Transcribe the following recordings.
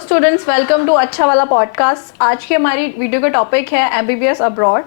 Students, welcome to अच्छा वाला podcast. आज की हमारी वीडियो का टॉपिक है एमबीबीएस अब्रॉड।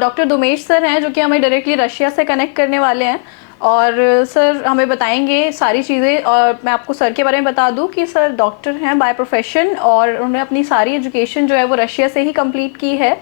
डॉक्टर दुमेश सर हैं जो कि हमें डायरेक्टली रशिया से कनेक्ट करने वाले हैं और सर हमें बताएंगे सारी चीज़ें। और मैं आपको सर के बारे में बता दूं कि सर डॉक्टर हैं बाय प्रोफेशन और उन्होंने अपनी सारी एजुकेशन जो है वो रशिया से ही कंप्लीट की है।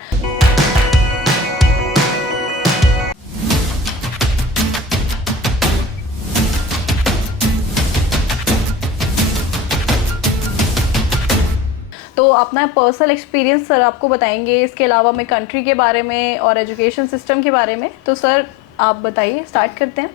तो अपना पर्सनल एक्सपीरियंस सर आपको बताएंगे, इसके अलावा मैं कंट्री के बारे में और एजुकेशन सिस्टम के बारे में। तो सर आप बताइए, स्टार्ट करते हैं।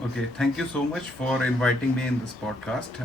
Okay, thank you so much for inviting me in this podcast.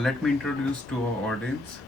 Let me introduce to our audience.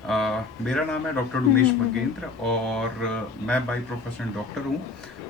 मेरा नाम है डॉक्टर उमेश मगेंद्र और मैं बाई प्रोफेशन डॉक्टर हूँ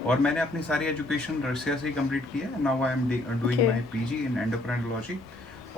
और मैंने अपनी सारी एजुकेशन रशिया से ही कंप्लीट की है। Now I am doing my PG in endocrinology.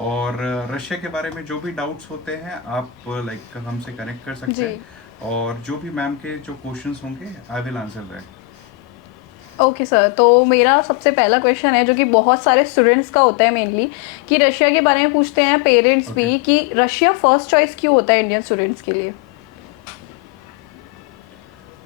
और रशिया के बारे में जो भी डाउट्स होते हैं आप लाइक हमसे कनेक्ट कर सकते हैं और जो भी मैम के जो क्वेश्चंस होंगे I will answer that. Okay sir, तो मेरा सबसे पहला क्वेश्चन है जो कि बहुत सारे स्टूडेंट्स का होता है मेनली, कि रशिया के बारे में पूछते हैं पेरेंट्स Okay. भी कि रशिया फर्स्ट चॉइस क्यों होता है इंडियन स्टूडेंट्स के लिए।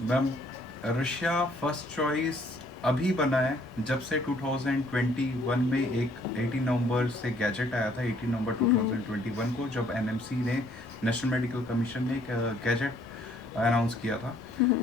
मैम, रशिया फर्स्ट चॉइस अभी बना है जब से 2021 में एक 18 नवंबर से गैजेट आया था। 18 नवंबर 2021 को जब एनएमसी ने नेशनल मेडिकल कमीशन ने एक गैजेट अनाउंस किया था,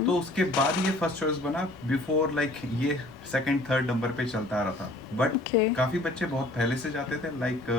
तो उसके बाद ये फर्स्ट चॉइस बना। बिफोर लाइक ये सेकंड थर्ड नंबर पे चलता आ रहा था, बट Okay. काफ़ी बच्चे बहुत पहले से जाते थे। लाइक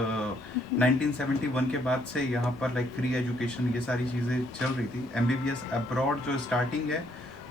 1971 के बाद से यहाँ पर लाइक फ्री एजुकेशन ये सारी चीज़ें चल रही थी। एमबीबीएस अब्रॉड जो स्टार्टिंग है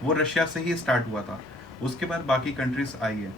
वो रशिया से ही स्टार्ट हुआ था, उसके बाद बाकी कंट्रीज आई है।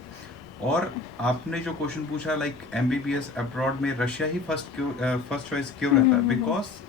और आपने जो क्वेश्चन पूछा लाइक एमबीबीएस अब्रॉड में रशिया ही फर्स्ट चॉइस क्यों रहता है, बिकॉज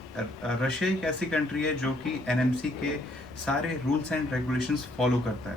रशिया एक ऐसी कंट्री है जो कि एनएमसी के सारे रूल्स एंड रेगुलेशंस फॉलो करता है।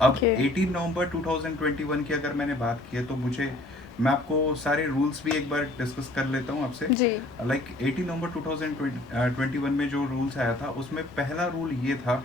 अब Okay. 18 नवंबर 2021 की अगर मैंने बात की है तो मैं आपको सारे रूल्स भी एक बार डिस्कस कर लेता हूँ आपसे। जी। लाइक 18 नवंबर 2021 में जो रूल्स आया था उसमें पहला रूल ये था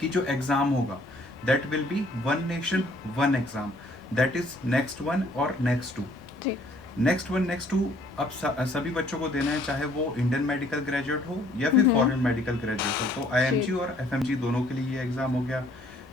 कि जो एग्जाम होगा that will be one nation one exam, that is next one और नेक्स्ट टू। जी। नेक्स्ट वन नेक्स्ट टू अब सभी बच्चों को देना है, चाहे वो इंडियन मेडिकल ग्रेजुएट हो या फिर फॉरेन मेडिकल ग्रेजुएट हो। तो आईएमजी और एफएमजी दोनों के लिए ये एग्जाम हो गया।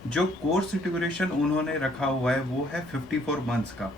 जो कोर्स ड्यूरेशन उन्होंने रखा हुआ है वो है 54 मंथ्स का,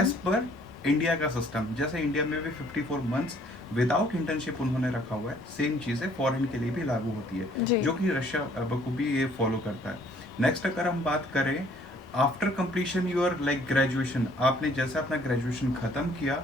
एज पर इंडिया का सिस्टम। जैसे इंडिया में भी 54 मंथ्स विदाउट इंटर्नशिप उन्होंने रखा हुआ है, सेम चीज़ें फॉरेन के लिए भी लागू होती जी। है, जो कि रशिया बखूबी ये फॉलो करता है। नेक्स्ट अगर हम बात करें, after completion your like graduation, आपने जैसे अपना ग्रेजुएशन खत्म किया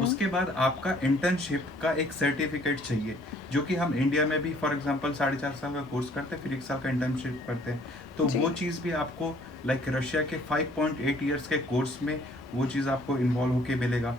उसके बाद आपका इंटर्नशिप का एक सर्टिफिकेट चाहिए, जो कि हम इंडिया में भी फॉर एग्जांपल 4.5 साल का कोर्स करते हैं फिर 1 साल का इंटर्नशिप करते हैं। तो जी। वो चीज़ भी आपको लाइक रशिया के 5.8 ईयर्स के कोर्स में वो चीज़ आपको इन्वॉल्व होके मिलेगा,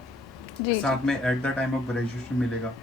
जी। साथ में at the time of graduation मिलेगा।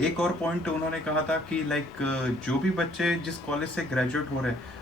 एक और पॉइंट उन्होंने कहा था कि लाइक जो भी बच्चे जिस कॉलेज से ग्रेजुएट हो रहे हैं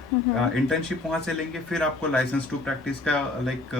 इंटर्नशिप वहाँ से लेंगे, फिर आपको लाइसेंस टू प्रैक्टिस का लाइक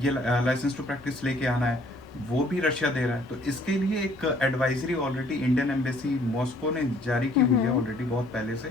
ये लाइसेंस टू प्रैक्टिस लेके आना है, वो भी रशिया दे रहा है। तो इसके लिए एक advisory already Indian embassy Moscow ने जारी की हुई है ऑलरेडी बहुत पहले से,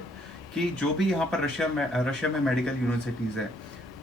कि जो भी यहाँ पर रशिया में मेडिकल यूनिवर्सिटीज़ है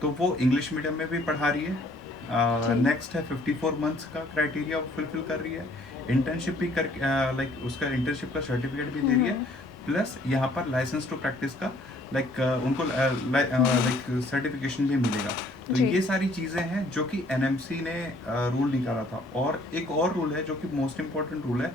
तो वो इंग्लिश मीडियम में भी पढ़ा रही है। नेक्स्ट है 54 मंथ्स का क्राइटेरिया वो फुलफिल कर रही है, इंटर्नशिप भी कर लाइक उसका इंटर्नशिप का सर्टिफिकेट भी दे रही है, प्लस यहाँ पर लाइसेंस टू प्रैक्टिस का लाइक उनको लाइक सर्टिफिकेशन भी मिलेगा। तो जी। ये सारी चीज़ें हैं जो कि एनएमसी ने रूल निकाला था। और एक और रूल है जो कि मोस्ट इम्पॉर्टेंट रूल है,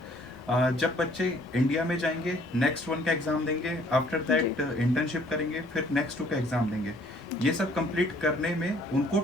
जब बच्चे इंडिया में जाएंगे नेक्स्ट वन का एग्ज़ाम देंगे, आफ्टर दैट इंटर्नशिप करेंगे, फिर नेक्स्ट टू का एग्ज़ाम देंगे। ये सब कंप्लीट करने में उनको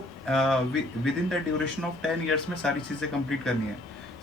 with in the duration of 10 years में सारी चीज़ें कंप्लीट करनी है।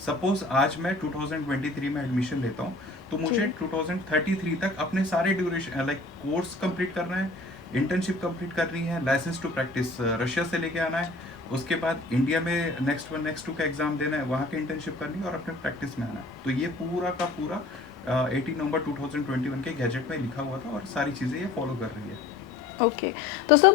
सपोज आज मैं 2023 में एडमिशन लेता हूँ तो मुझे 2033 तक अपने सारे ड्यूरेशन लाइक कोर्स कंप्लीट करना है, इंटर्नशिप कंप्लीट करनी है, लाइसेंस टू प्रैक्टिस रशिया से लेके आना है, उसके बाद इंडिया में नेक्स्ट वन नेक्स्ट टू का एग्जाम देना है, वहाँ की इंटर्नशिप करनी है और अपने प्रैक्टिस में आना है। तो ये पूरा का पूरा 18 नवंबर 2021 के गैजेट में लिखा हुआ था और सारी चीज़ें ये फॉलो कर रही है। ओके। तो सर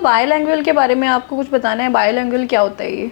बायलैंग्वेज के बारे में आपको कुछ बताना है, बायलैंग्वेज क्या होता है ये।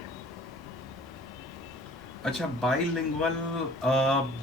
अच्छा, बाईलिंगुअल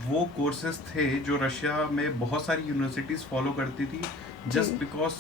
वो कोर्सेज थे जो रशिया में बहुत सारी यूनिवर्सिटीज़ फॉलो करती थी, जस्ट बिकॉज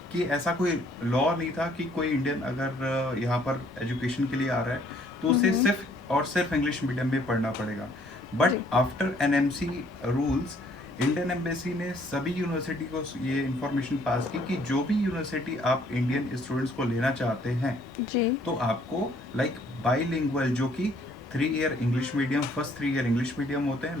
कि ऐसा कोई लॉ नहीं था कि कोई इंडियन अगर यहाँ पर एजुकेशन के लिए आ रहा है तो उसे सिर्फ और सिर्फ इंग्लिश मीडियम में पढ़ना पड़ेगा। बट जी। After NMC rules Indian embassy ने सभी यूनिवर्सिटी को ये इंफॉर्मेशन पास की कि जो भी यूनिवर्सिटी आप इंडियन स्टूडेंट्स को लेना चाहते हैं, जी। तो आपको लाइक बाईलिंगुअल, जो कि 3 year English medium, first 3 year English medium होते हैं,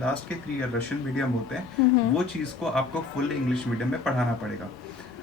लास्ट के 3 ईयर रशियन मीडियम होते हैं, वो चीज़ को आपको फुल इंग्लिश मीडियम में पढ़ाना पड़ेगा।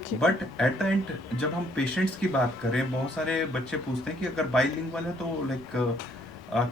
जी। बट एट द एंड जब हम पेशेंट्स की बात करें, बहुत सारे बच्चे पूछते हैं कि अगर बाईलिंगुअल है तो लाइक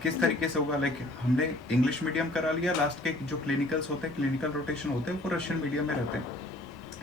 किस तरीके से होगा। लाइक हमने इंग्लिश मीडियम करा लिया, लास्ट के जो क्लिनिकल्स होते हैं, क्लिनिकल रोटेशन होते हैं, वो रशियन मीडियम में रहते हैं,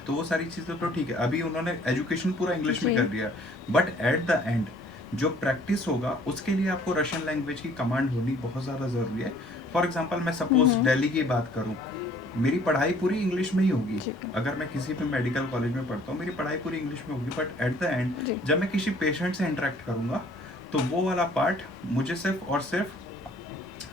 तो वो सारी चीज़ें तो ठीक है, अभी उन्होंने एजुकेशन पूरा इंग्लिश में जी। कर दिया। बट एट द एंड जो प्रैक्टिस होगा उसके लिए आपको रशियन लैंग्वेज की कमांड होनी बहुत ज़्यादा ज़रूरी है। फॉर एग्जांपल मैं सपोज दिल्ली की बात करूं, मेरी पढ़ाई पूरी इंग्लिश में ही होगी। जी। अगर मैं किसी भी मेडिकल कॉलेज में पढ़ता हूँ, मेरी पढ़ाई पूरी इंग्लिश में होगी, बट एट द एंड जी। जब मैं किसी पेशेंट से इंटरेक्ट करूंगा, तो वो वाला पार्ट मुझे सिर्फ और सिर्फ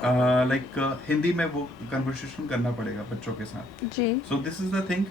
लाइक हिंदी में वो कन्वर्सेशन करना पड़ेगा बच्चों के साथ। जी। So this is the thing,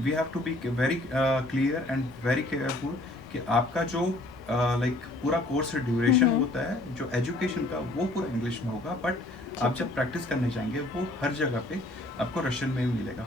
we have to be very clear and very careful कि आपका जो लाइक पूरा कोर्स ड्यूरेशन होता है जो एजुकेशन का, वो पूरा इंग्लिश में होगा, बट आप जब प्रैक्टिस करने जाएंगे वो हर जगह पे आपको रशियन में ही मिलेगा।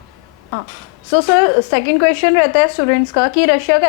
हाँ, सो सर सेकंड क्वेश्चन रहता है स्टूडेंट्स का कि रशिया का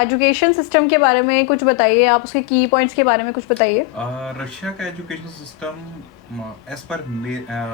एजुकेशन सिस्टम के बारे में कुछ बताइए, आप उसके की पॉइंट्स के बारे में कुछ बताइए। रशिया का education system as per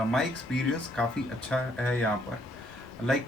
my experience काफ़ी अच्छा है यहाँ पर। लाइक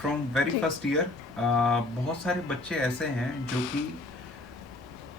फ्रॉम वेरी जी। फर्स्ट ईयर बहुत सारे बच्चे ऐसे हैं जो कि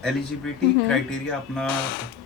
एलिजिबिलिटी क्राइटेरिया अपना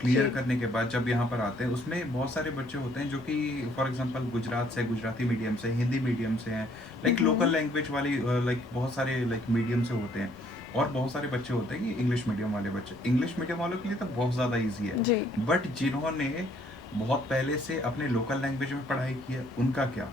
क्लियर जी। करने के बाद जब यहाँ पर आते हैं, उसमें बहुत सारे बच्चे होते हैं जो कि फॉर एग्जांपल गुजरात से, गुजराती मीडियम से, हिंदी मीडियम से हैं, लाइक लोकल लैंग्वेज वाली, लाइक बहुत सारे लाइक मीडियम से होते हैं। और बहुत सारे बच्चे होते हैं कि इंग्लिश मीडियम वाले बच्चे, इंग्लिश मीडियम वालों के लिए तो बहुत ज़्यादा ईजी है। जी। बट जिन्होंने बहुत पहले से अपने लोकल लैंग्वेज में पढ़ाई की है, उनका क्या?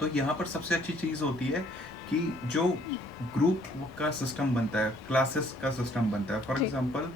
तो यहाँ पर सबसे अच्छी चीज़ होती है कि जो ग्रुप का सिस्टम बनता है, क्लासेस का सिस्टम बनता है। For ji. एग्जांपल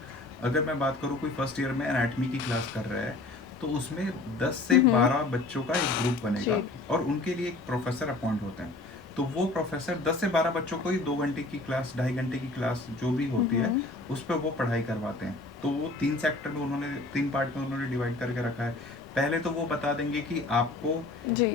अगर मैं बात करूँ, कोई फर्स्ट ईयर में एनाटॉमी की क्लास कर रहा है, तो उसमें 10 से 12 बच्चों का एक ग्रुप बनेगा जी। और उनके लिए एक प्रोफेसर अपॉइंट होते हैं। तो वो प्रोफेसर 10 से 12 बच्चों को ही 2 घंटे की क्लास, 2.5 घंटे की क्लास जो भी होती है, उस पर वो पढ़ाई करवाते हैं। तो वो 3 सेक्टर में उन्होंने, 3 पार्ट में उन्होंने डिवाइड करके रखा है। पहले तो वो बता देंगे कि आपको जी।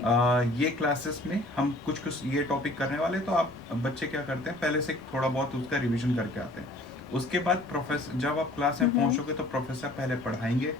ये क्लासेस में हम कुछ कुछ ये टॉपिक करने वाले, तो आप बच्चे क्या करते हैं, पहले से थोड़ा बहुत उसका रिवीजन करके आते हैं। उसके बाद प्रोफेसर, जब आप क्लास में पहुंचोगे तो प्रोफेसर पहले पढ़ाएंगे,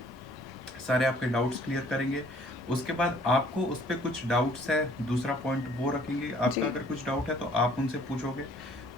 सारे आपके डाउट्स क्लियर करेंगे। उसके बाद आपको उस पर कुछ डाउट्स है, दूसरा पॉइंट वो रखेंगे, जी। आपका अगर कुछ डाउट है तो आप उनसे पूछोगे।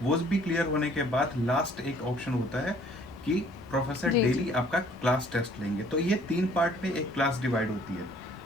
वो भी क्लियर होने के बाद लास्ट एक ऑप्शन होता है कि प्रोफेसर जी। डेली आपका क्लास टेस्ट लेंगे। तो ये 3 पार्ट में एक क्लास डिवाइड होती है।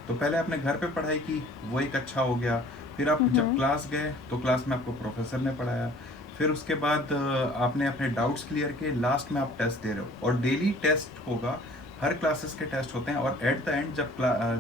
तो पहले आपने घर पे पढ़ाई की, वो एक अच्छा हो गया। फिर आप जब क्लास गए तो क्लास में आपको प्रोफेसर ने पढ़ाया। फिर उसके बाद आपने अपने डाउट्स क्लियर किए, लास्ट में आप टेस्ट दे रहे हो और डेली टेस्ट होगा, हर क्लासेस के टेस्ट होते हैं। और एट द एंड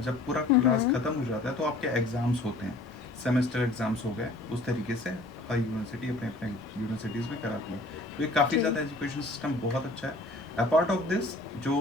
जब पूरा क्लास खत्म हो जाता है तो आपके एग्जाम्स होते हैं, सेमेस्टर एग्जाम्स हो गए। उस तरीके से हर यूनिवर्सिटी अपने अपने यूनिवर्सिटीज़ में कराती है। तो ये काफ़ी जी। ज़्यादा एजुकेशन सिस्टम बहुत अच्छा है। अपार्ट ऑफ दिस, जो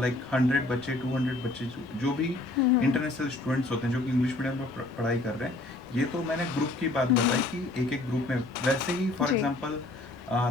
लाइक 100 बच्चे, 200 बच्चे जो भी इंटरनेशनल स्टूडेंट्स होते हैं जो कि इंग्लिश मीडियम में पढ़ाई कर रहे हैं, ये तो मैंने ग्रुप की बात बताई कि एक एक ग्रुप में, वैसे ही फॉर जी। एग्जांपल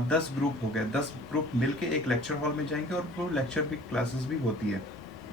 10 ग्रुप हो गए, 10 ग्रुप मिलके एक लेक्चर हॉल में जाएंगे और वो लेक्चर भी, क्लासेस भी होती है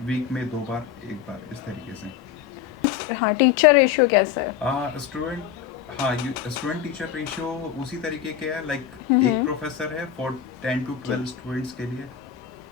वीक में 2 बार, 1 बार, इस तरीके से। हाँ, टीचर रेशियो कैसा है? स्टूडेंट, हाँ, स्टूडेंट टीचर रेशियो उसी तरीके के है। लाइक एक प्रोफेसर है फॉर 10 to 12 स्टूडेंट्स के लिए।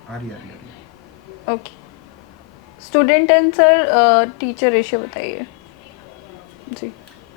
आ रही okay. Student and sir teacher ratio बताइए। जी।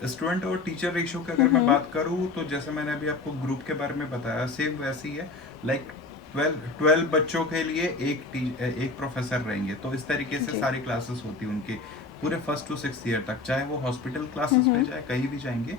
स्टूडेंट और टीचर रेशियो की अगर मैं बात करूँ, तो जैसे मैंने अभी आपको ग्रुप के बारे में बताया, सेम वैसे ही है। लाइक 12 बच्चों के लिए एक प्रोफेसर रहेंगे। तो इस तरीके से जी। सारी क्लासेस होती है उनके पूरे 1st to 6th ईयर तक, चाहे वो हॉस्पिटल क्लासेस में जाए, कहीं भी जाएंगे,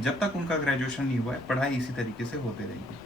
जब तक उनका ग्रेजुएशन नहीं हुआ है, पढ़ाई इसी तरीके से होते रहेंगी।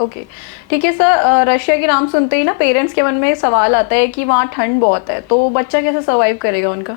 ओके, ठीक है सर। रशिया के नाम सुनते ही ना पेरेंट्स के मन में सवाल आता है कि वहाँ ठंड बहुत है, तो बच्चा कैसे सर्वाइव करेगा उनका?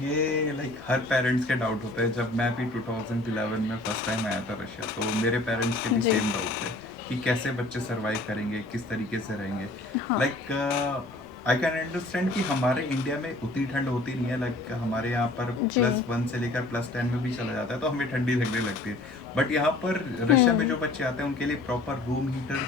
ये लाइक हर पेरेंट्स के डाउट होते हैं। जब मैं भी 2011 में फर्स्ट टाइम आया था रशिया, तो मेरे पेरेंट्स के भी जी। सेम डाउट थे कि कैसे बच्चे सरवाइव करेंगे, किस तरीके से रहेंगे। हाँ। लाइक आई कैन अंडरस्टैंड कि हमारे इंडिया में उतनी ठंड होती नहीं है। लाइक हमारे यहाँ पर जी। +1 से लेकर +10 में भी चला जाता है, तो हमें ठंडी लगने लगती है। बट यहाँ पर रशिया में जो बच्चे आते हैं उनके लिए प्रॉपर रूम हीटर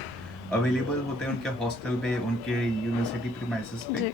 अवेलेबल होते हैं उनके हॉस्टल पे, उनके यूनिवर्सिटी प्रीमाइसेस पे। जी।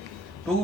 तो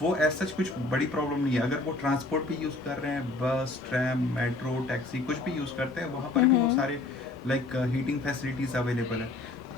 वो ऐसा कुछ बड़ी प्रॉब्लम नहीं है। अगर वो ट्रांसपोर्ट भी यूज़ कर रहे हैं, बस, ट्रैम, मेट्रो, टैक्सी कुछ भी यूज़ करते हैं, वहाँ पर भी वो हम्म। सारे लाइक हीटिंग फैसिलिटीज़ अवेलेबल है।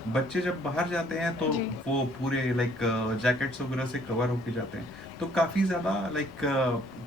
बच्चे जब बाहर जाते हैं तो जी वो पूरे लाइक जैकेट्स वगैरह से कवर होके जाते हैं, तो काफ़ी ज़्यादा लाइक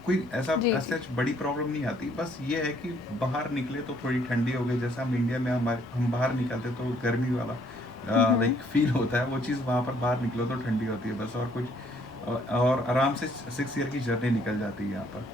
कोई ऐसा जी जी। सच बड़ी प्रॉब्लम नहीं आती। बस ये है कि बाहर निकले तो थोड़ी ठंडी हो गई, जैसे हम इंडिया में हम बाहर निकलते तो गर्मी वाला हम्म। लाइक फील होता है, वो चीज़ वहाँ पर बाहर निकलो तो ठंडी होती है बस, और कुछ और आराम से 6 ईयर की जर्नी निकल जाती है यहाँ पर।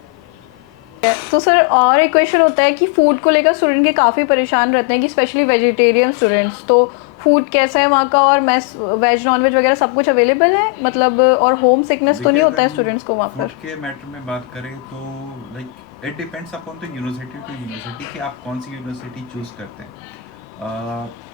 तो सर और एक क्वेश्चन होता है कि फूड को लेकर स्टूडेंट के काफ़ी परेशान रहते हैं कि स्पेशली वेजिटेरियन स्टूडेंट्स, तो फूड कैसा है वहाँ का, और मैस वेज नॉन वेज वगैरह सब कुछ अवेलेबल है मतलब, और होम सिकनेस तो देखिए, नहीं अगर होता है हम स्टूडेंट्स को वहाँ फूड पर? के मैटर में बात करें तो like it depends upon the university to university कि आप कौन सी यूनिवर्सिटी चूज़ करते हैं।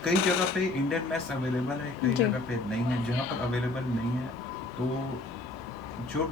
कई जगह पे इंडियन मेस अवेलेबल है, कई जी जगह पे नहीं है। जहाँ पर अवेलेबल नहीं है, तो जो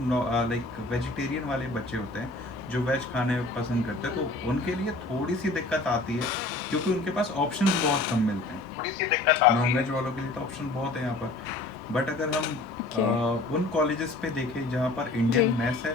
लाइक वेजिटेरियन वाले बच्चे होते हैं, जो वेज खाने पसंद करते हैं, तो उनके लिए थोड़ी सी दिक्कत आती है, क्योंकि उनके पास ऑप्शंस बहुत कम मिलते हैं। थोड़ी सी दिक्कत नॉन आती है। वेज वालों के लिए तो ऑप्शन बहुत है यहाँ पर। बट अगर हम ओके। उन कॉलेजेस पे देखें जहाँ पर इंडियन जी मैथ्स है,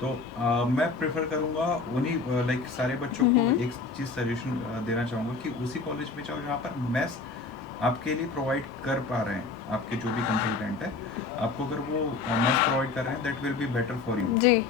तो मैं प्रेफर करूँगा उन्हीं लाइक सारे बच्चों को एक चीज़ सजेशन देना चाहूँगा कि उसी कॉलेज में जाओ जहाँ पर मैथ्स आपके लिए प्रोवाइड कर पा रहे हैं, आपके जो भी कंसल्टेंट है, आपको अगर वो मैथ्स प्रोवाइड कर रहे हैं, that will be better for you. जी।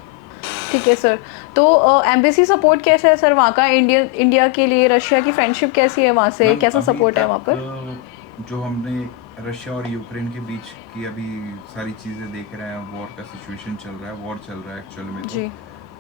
ठीक है सर। तो एम्बेसी सपोर्ट कैसा है सर वहाँ का, इंडिया इंडिया के लिए रशिया की फ्रेंडशिप कैसी है वहाँ से, मैम, कैसा अभी सपोर्ट है वहाँ तक पर? जो हमने रशिया और यूक्रेन के बीच की अभी सारी चीज़ें देख रहे हैं, वॉर का सिचुएशन चल रहा है, वॉर चल रहा है एक्चुअल में। जी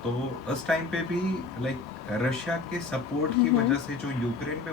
तो उस टाइम पे भी लाइक रशिया के सपोर्ट की वजह से जो यूक्रेन में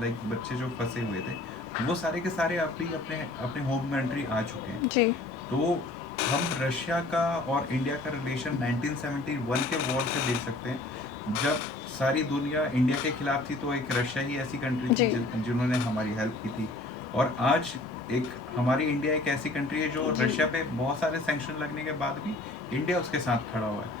लाइक बच्चे जो फंसे हुए थे, वो सारे के सारे अभी अपने अपने होम कंट्री आ चुके हैं। जी तो हम रशिया का और इंडिया का रिलेशन 1971 के वॉर से देख सकते हैं। जब सारी दुनिया इंडिया के खिलाफ थी, तो एक रशिया ही ऐसी कंट्री थी जी जिन्होंने हमारी हेल्प की थी। और आज एक हमारी इंडिया एक ऐसी कंट्री है जो जी रशिया पे बहुत सारे सैंक्शन लगने के बाद भी इंडिया उसके साथ खड़ा हुआ है।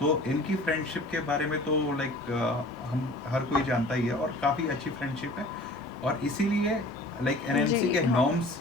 तो इनकी फ्रेंडशिप के बारे में तो लाइक हम हर कोई जानता ही है, और काफ़ी अच्छी फ्रेंडशिप है। और इसीलिए लाइक जी। एनएमसी के हाँ। नॉर्म्स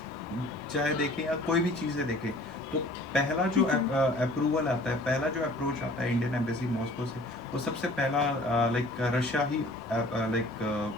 चाहे देखें या कोई भी चीज़ें देखें, तो पहला जो अप्रूवल आता है, पहला जो अप्रोच आता है इंडियन एम्बेसी मॉस्को से, वो सबसे पहला लाइक रशिया ही लाइक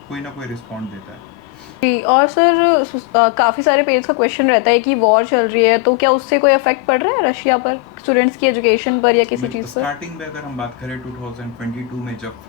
कोई ना कोई रिस्पॉन्ड देता है। जी, और सर काफ़ी सारे पेरेंट्स का क्वेश्चन रहता है कि वॉर चल रही है, तो क्या उससे कोई इफेक्ट पड़ रहा है रशिया पर, स्टूडेंट्स की एजुकेशन पर या किसी चीज़ पर? स्टार्टिंग में अगर हम बात करें 2022 में, जब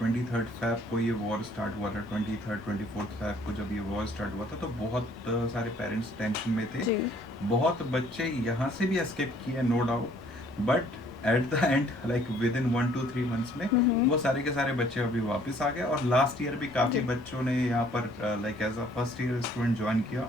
23 फैब को ये वॉर स्टार्ट हुआ था, 24 फैब को जब ये वॉर स्टार्ट हुआ था, तो बहुत सारे पेरेंट्स टेंशन में थे। जी बहुत बच्चे यहाँ से भी एस्केप किए, no doubt. But at the end like within 1 to 3 months में वो सारे के सारे बच्चे अभी वापस आ गए। और लास्ट ईयर भी काफ़ी जी बच्चों ने यहाँ पर like as a first year student join किया।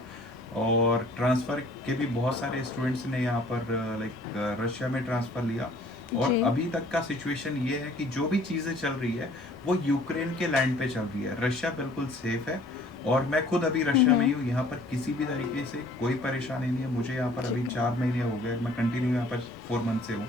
और ट्रांसफ़र के भी बहुत सारे स्टूडेंट्स ने यहाँ पर लाइक रशिया में ट्रांसफ़र लिया। और जी अभी तक का सिचुएशन ये है कि जो भी चीज़ें चल रही है, वो यूक्रेन के लैंड पे चल रही है। रशिया बिल्कुल सेफ है, और मैं खुद अभी रशिया में ही हूँ। यहाँ पर किसी भी तरीके से कोई परेशानी नहीं है। मुझे यहाँ पर अभी ठीक है। 4 महीने हो गए, मैं कंटिन्यू यहाँ पर 4 मंथ से हूँ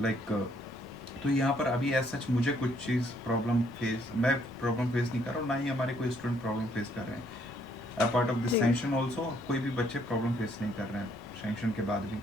लाइक। तो यहाँ पर अभी एज सच मुझे कुछ चीज़ मैं प्रॉब्लम फेस नहीं कर रहा हूँ, ना ही हमारे कोई स्टूडेंट प्रॉब्लम फेस कर रहे हैं। पार्ट ऑफ दिस जी सैंक्शन ऑल्सो कोई भी बच्चे प्रॉब्लम फेस नहीं कर रहे हैं सैंक्शन के बाद भी।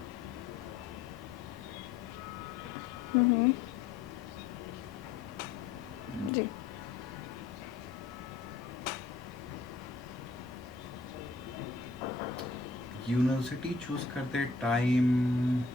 हम्म। जी यूनिवर्सिटी चूज़ करते टाइम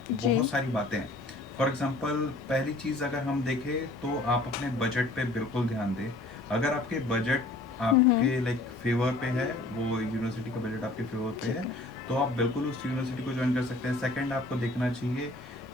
जी बहुत सारी बातें हैं। फॉर एग्जांपल, पहली चीज़ अगर हम देखें तो आप अपने बजट पे बिल्कुल ध्यान दें। अगर आपके बजट आपके लाइक फेवर पे है, वो यूनिवर्सिटी का बजट आपके फेवर पे है, ठीक है। तो आप बिल्कुल उस यूनिवर्सिटी को ज्वाइन कर सकते हैं। सेकंड, आपको देखना चाहिए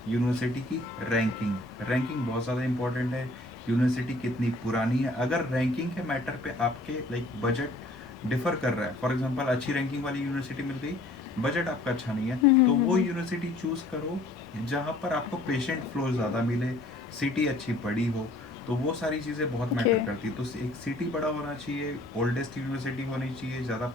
यूनिवर्सिटी की रैंकिंग। रैंकिंग बहुत ज़्यादा इंपॉर्टेंट है। यूनिवर्सिटी कितनी पुरानी है, अगर रैंकिंग के मैटर पे आपके लाइक बजट डिफर कर रहा है, फॉर एग्जांपल अच्छी रैंकिंग वाली यूनिवर्सिटी मिल गई, बजट आपका अच्छा नहीं है, तो वो यूनिवर्सिटी चूज़ करो जहाँ पर आपको पेशेंट फ्लो ज़्यादा मिले, सिटी अच्छी बड़ी हो। तो वो सारी चीज़ें बहुत ओके। मैटर करती है। तो एक सिटी बड़ा होना चाहिए, ओल्डेस्ट यूनिवर्सिटी होनी चाहिए, ज़्यादा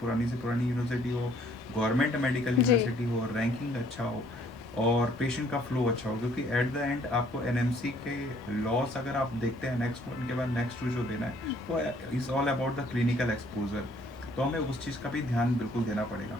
पुरानी से पुरानी यूनिवर्सिटी हो, गवर्नमेंट मेडिकल जी यूनिवर्सिटी हो, रैंकिंग अच्छा हो, और पेशेंट का फ्लो अच्छा हो। क्योंकि एट द एंड आपको एनएमसी के लॉस अगर आप देखते हैं, नेक्स्ट वन के बाद नेक्स्ट जो देना है, वो is all about the clinical exposure. तो हमें उस चीज़ का भी ध्यान बिल्कुल देना पड़ेगा।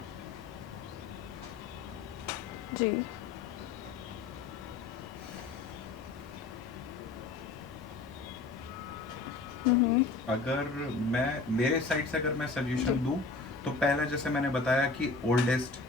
जी अगर मैं मेरे साइड से अगर मैं सजेशन दूं तो पहला जैसे मैंने बताया कि ओल्डेस्ट,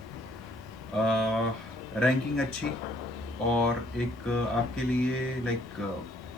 रैंकिंग अच्छी, और एक आपके लिए लाइक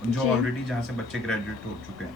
जो जी। ऑलरेडी जहाँ से बच्चे ग्रेजुएट हो चुके हैं,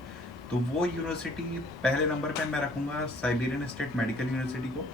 तो वो यूनिवर्सिटी पहले नंबर पे मैं रखूँगा साइबेरियन स्टेट मेडिकल यूनिवर्सिटी को।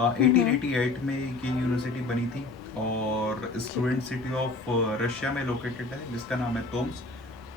1888 में ये यूनिवर्सिटी बनी थी और ठीक है। स्टूडेंट सिटी ऑफ रशिया में लोकेटेड है, जिसका नाम है तोम्स।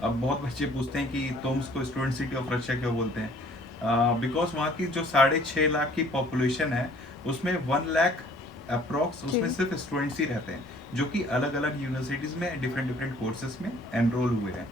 अब बहुत बच्चे पूछते हैं कि तोम्स को स्टूडेंट सिटी ऑफ रशिया क्यों बोलते हैं। बिकॉज वहाँ की जो 6.5 लाख की पॉपुलेशन है, उसमें 1 लाख अप्रॉक्स जी। उसमें सिर्फ स्टूडेंट्स ही रहते हैं, जो कि अलग अलग यूनिवर्सिटीज़ में डिफरेंट डिफरेंट कोर्सेज में एनरोल हुए हैं।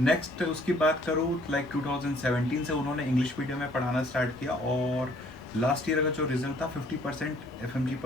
नेक्स्ट उसकी बात करूँ, लाइक 2017 से उन्होंने इंग्लिश मीडियम में पढ़ाना स्टार्ट किया, और लास्ट ईयर का जो रिजल्ट था 50% FMG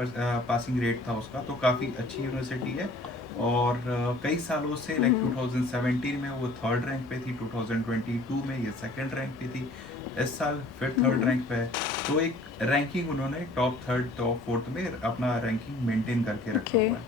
पासिंग रेट था उसका, तो काफ़ी अच्छी यूनिवर्सिटी है। और कई सालों से लाइक 2017 में वो 3rd रैंक पे थी, 2022 में ये 2nd रैंक पे थी, इस साल फिर 3rd रैंक पे है। तो एक रैंकिंग उन्होंने टॉप 3rd टॉप 4th में अपना रैंकिंग मेंटेन करके रखा ओके। हुआ है।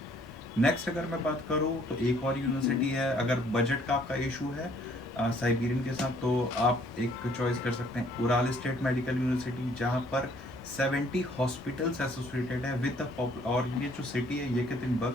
नेक्स्ट अगर मैं बात करूँ तो एक और यूनिवर्सिटी है, अगर बजट का आपका इशू है साइबेरियन के साथ, तो आप एक चॉइस कर सकते हैं उराल स्टेट मेडिकल यूनिवर्सिटी, जहाँ पर 70 हॉस्पिटल्स एसोसिएटेड है विद और ये जो सिटी है येकेतिनबर्ग,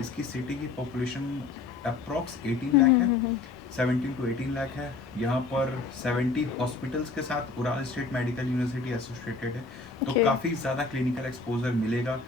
इसकी सिटी की पॉपुलेशन अप्रॉक्स 18 लाख है, 17 to 18 लाख है। यहाँ पर 70 हॉस्पिटल्स के साथ Ural state medical university associated है, तो ओके। काफ़ी ज़्यादा क्लिनिकल एक्सपोजर मिलेगा।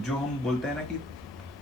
जो हम बोलते हैं ना कि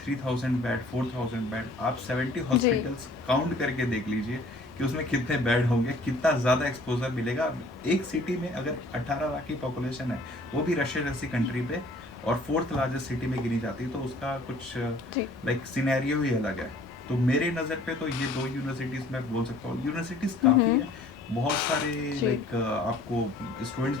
3000 बेड, 4000 बेड, आप 70 जी। हॉस्पिटल्स काउंट करके देख लीजिए कि उसमें कितने बेड होंगे, कितना ज़्यादा एक्सपोजर मिलेगा। एक सिटी में अगर 18 लाख की पॉपुलेशन है, वो भी रशिया जैसी कंट्री पे, और 4th लार्जेस्ट सिटी में गिनी जाती है, तो उसका कुछ जी। लाइक सिनेरियो ही अलग है। तो मेरे नज़र पे तो ये 2 यूनिवर्सिटीज़ मैं बोल सकता हूँ। यूनिवर्सिटीज़ काफ़ी है, बहुत सारे जी। लाइक आपको स्टूडेंट्स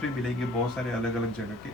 भी मिलेंगे बहुत सारे अलग अलग जगह के।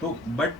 तो बट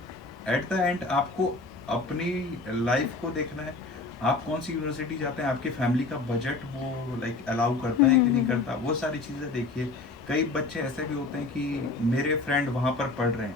एट द एंड आपको अपनी लाइफ को देखना है, आप कौन सी यूनिवर्सिटी जाते हैं, आपकी फैमिली का बजट वो लाइक अलाउ करता है कि नहीं करता, वो सारी चीज़ें देखिए। कई बच्चे ऐसे भी होते हैं कि मेरे फ्रेंड वहाँ पर पढ़ रहे हैं,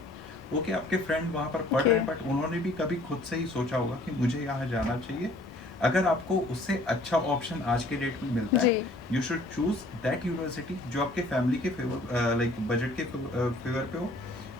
ओके आपके फ्रेंड वहाँ पर पढ़ ओके। रहे हैं, बट उन्होंने भी कभी खुद से ही सोचा होगा कि मुझे यहाँ जाना चाहिए। अगर आपको उससे अच्छा ऑप्शन आज के डेट में मिलता जी। है, you should choose that university जो आपके फैमिली के फेवर लाइक बजट के फेवर पे हो।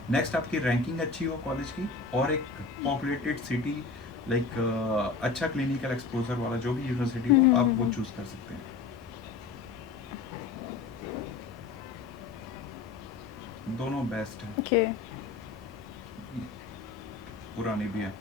नेक्स्ट आपकी रैंकिंग अच्छी हो कॉलेज की, और एक पॉपुलेटेड सिटी, लाइक अच्छा क्लिनिकल एक्सपोजर वाला जो भी यूनिवर्सिटी हो, आप वो चूज कर सकते हैं। दोनों बेस्ट है, ओके। पुरानी भी है।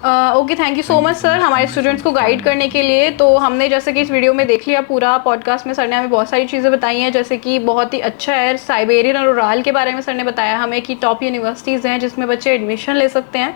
Okay, thank you so thank you much so sir much, हमारे थैंक यू सो स्टूडेंट्स को मच फॉर गाइड करने के लिए। तो हमने जैसे कि इस वीडियो में देख लिया पूरा पॉडकास्ट में, सर ने हमें बहुत सारी चीज़ें बताई हैं, जैसे कि बहुत ही अच्छा है साइबेरियन और उराल के बारे में सर ने बताया हमें कि टॉप यूनिवर्सिटीज़ हैं जिसमें बच्चे एडमिशन ले सकते हैं,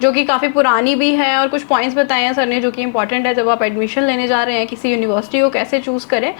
जो कि काफ़ी पुरानी भी है, और कुछ पॉइंट्स बताए हैं सर ने जो कि इंपॉर्टेंट है जब आप एडमिशन लेने जा रहे हैं किसी यूनिवर्सिटी को कैसे चूज़ करें।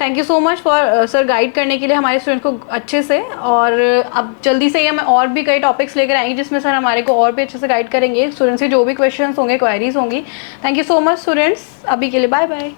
Thank you so much for sir guide करने के लिए हमारे स्टूडेंट को अच्छे से। और अब जल्दी से ही हमें और भी कई टॉपिक्स लेकर आएंगे जिसमें सर हमारे को और भी अच्छे से गाइड करेंगे, स्टूडेंट्स के जो भी क्वेश्चंस होंगे, क्वेरीज होंगी। Thank you so much students, अभी के लिए बाय बाय।